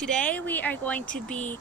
today we are going to be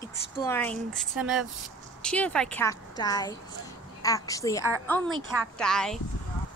exploring two of our cacti, actually our only cacti.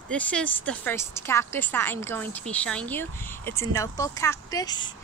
This is the first cactus that I'm going to be showing you. It's a Nopal cactus.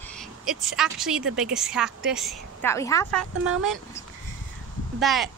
It's actually the biggest cactus that we have at the moment, but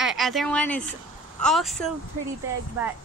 our other one is also pretty big, but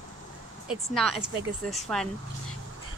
it's not as big as this one.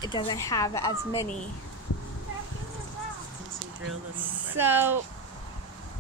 It doesn't have as many. So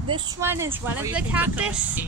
this one is one of the cactus,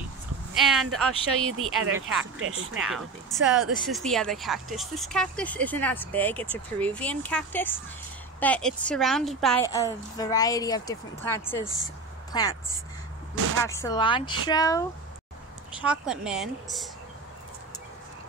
and I'll show you the other cactus now. So this is the other cactus. This cactus isn't as big. It's a Peruvian cactus, but it's surrounded by a variety of different plants. We have cilantro, chocolate mint,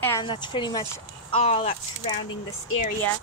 and that's pretty much all that's surrounding this area.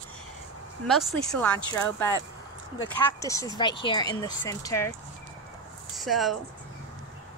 Mostly cilantro, but the cactus is right here in the center. So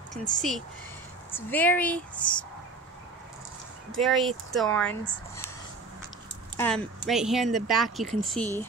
you can see it's very thorns. Right here in the back you can see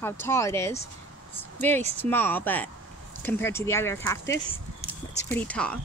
how tall it is. It's very small, but compared to the other cactus, it's pretty tall.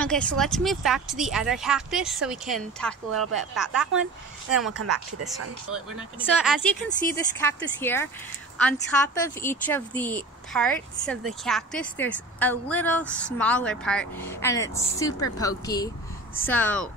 Okay, so let's move back to the other cactus so we can talk a little bit about that one, and then we'll come back to this one. So as you can see, this cactus here, on top of each of the parts of the cactus, there's a little smaller part, and it's super pokey, so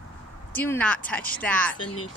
do not touch that. It's the new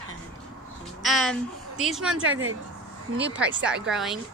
pad. These ones are the new parts that are growing.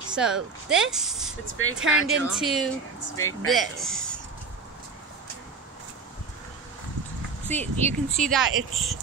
So this turned into this. See, you can see that it's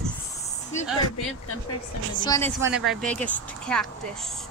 super big. This one is one of our biggest cactus.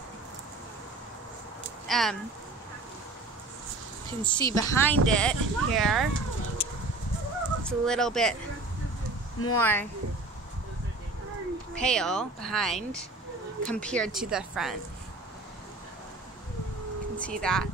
You can see behind it here, it's a little bit more pale behind compared to the front. You can see that.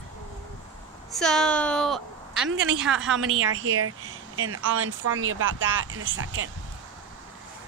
So I'm gonna count how many are here, and I'll inform you about that in a second.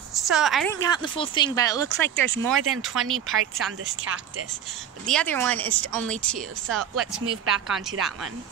So I didn't count the full thing, but it looks like there's more than 20 parts on this cactus. But the other one is only 2, so let's move back onto that one.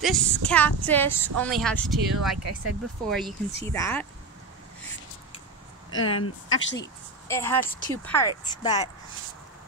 This cactus only has 2, like I said before, you can see that. Actually, it has 2 parts, but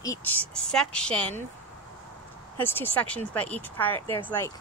each section has 2 sections, but each part there's like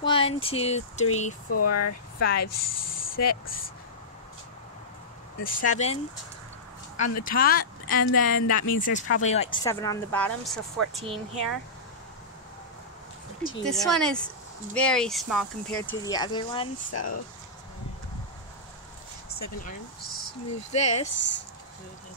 1, 2, 3, 4, 5, 6, and 7 on the top, and then that means there's probably like 7 on the bottom, so 14 here. 14, this one is very small compared to the other one, so 7 arms. Move this.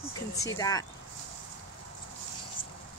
You can see that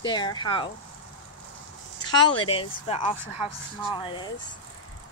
there, how tall it is, but also how small it is.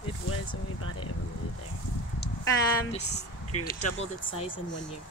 It was when we bought it when we were there. This grew, doubled its size in 1 year.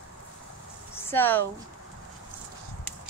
So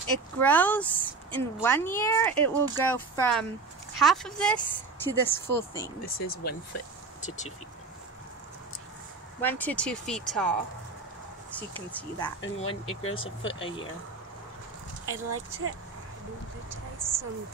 it grows in 1 year. It will go from half of this to this full thing. This is 1 foot to 2 feet. 1 to 2 feet tall. So you can see that. And it grows a foot a year. I'd like to advertise some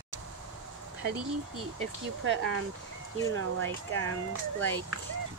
putty. If you put you know, like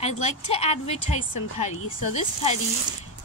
I'd like to advertise some putty. So this putty,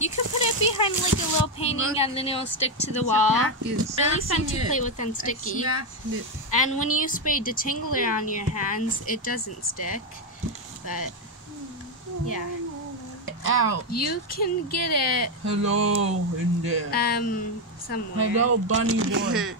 you can put it behind like a little painting, and then it will stick to the wall. Really fun to play with and sticky. And when you spray detangler on your hands, it doesn't stick. But yeah. Out. You can get it. Hello in there. Somewhere. Hello, bunny boy.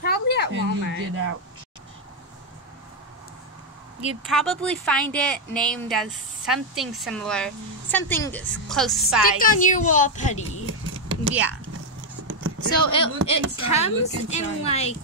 Probably at Walmart. Can you get out? You'd probably find it named as something similar, something close by. Stick on your wall putty. Yeah. So it comes in like.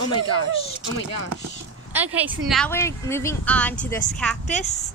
Oh my gosh. Oh my gosh. Okay, so now we're moving on to this cactus.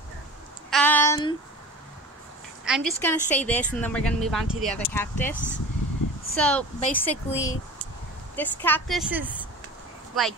I'm just gonna say this, and then we're gonna move on to the other cactus. So basically, this cactus is like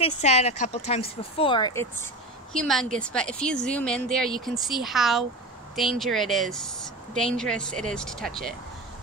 I said a couple times before, it's humongous, but if you zoom in there, you can see how dangerous it is. Dangerous it is to touch it.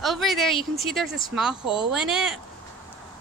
Over there, you can see there's a small hole in it.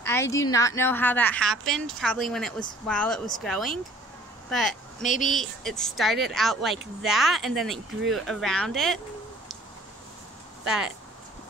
I do not know how that happened, probably while it was growing, but maybe it started out like that and then it grew around it, but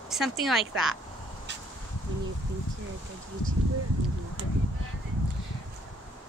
something like that. When you think you're a good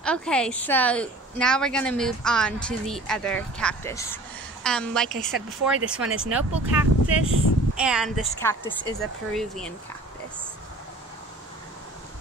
YouTuber. Okay, so now we're going to move on to the other cactus. Like I said before, this one is Nopal cactus, and this cactus is a Peruvian cactus.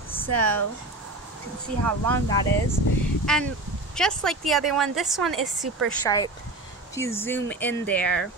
So, you can see how long that is. And just like the other one, this one is super sharp. If you zoom in there,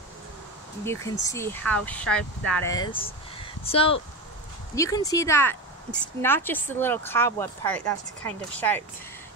you can see how sharp that is. So, you can see that it's not just the little cobweb part that's kind of sharp.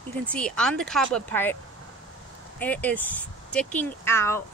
You can see on the cobweb part, it is sticking out.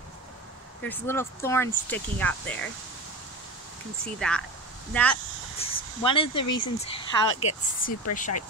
There's little thorns sticking out there. You can see that. That's one of the reasons how it gets super sharp.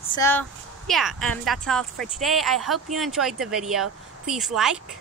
So, yeah, that's all for today. I hope you enjoyed the video. Please like,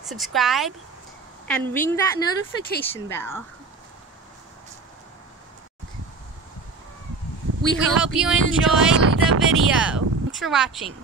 subscribe, and ring that notification bell. We hope you enjoyed the video. Thanks for watching.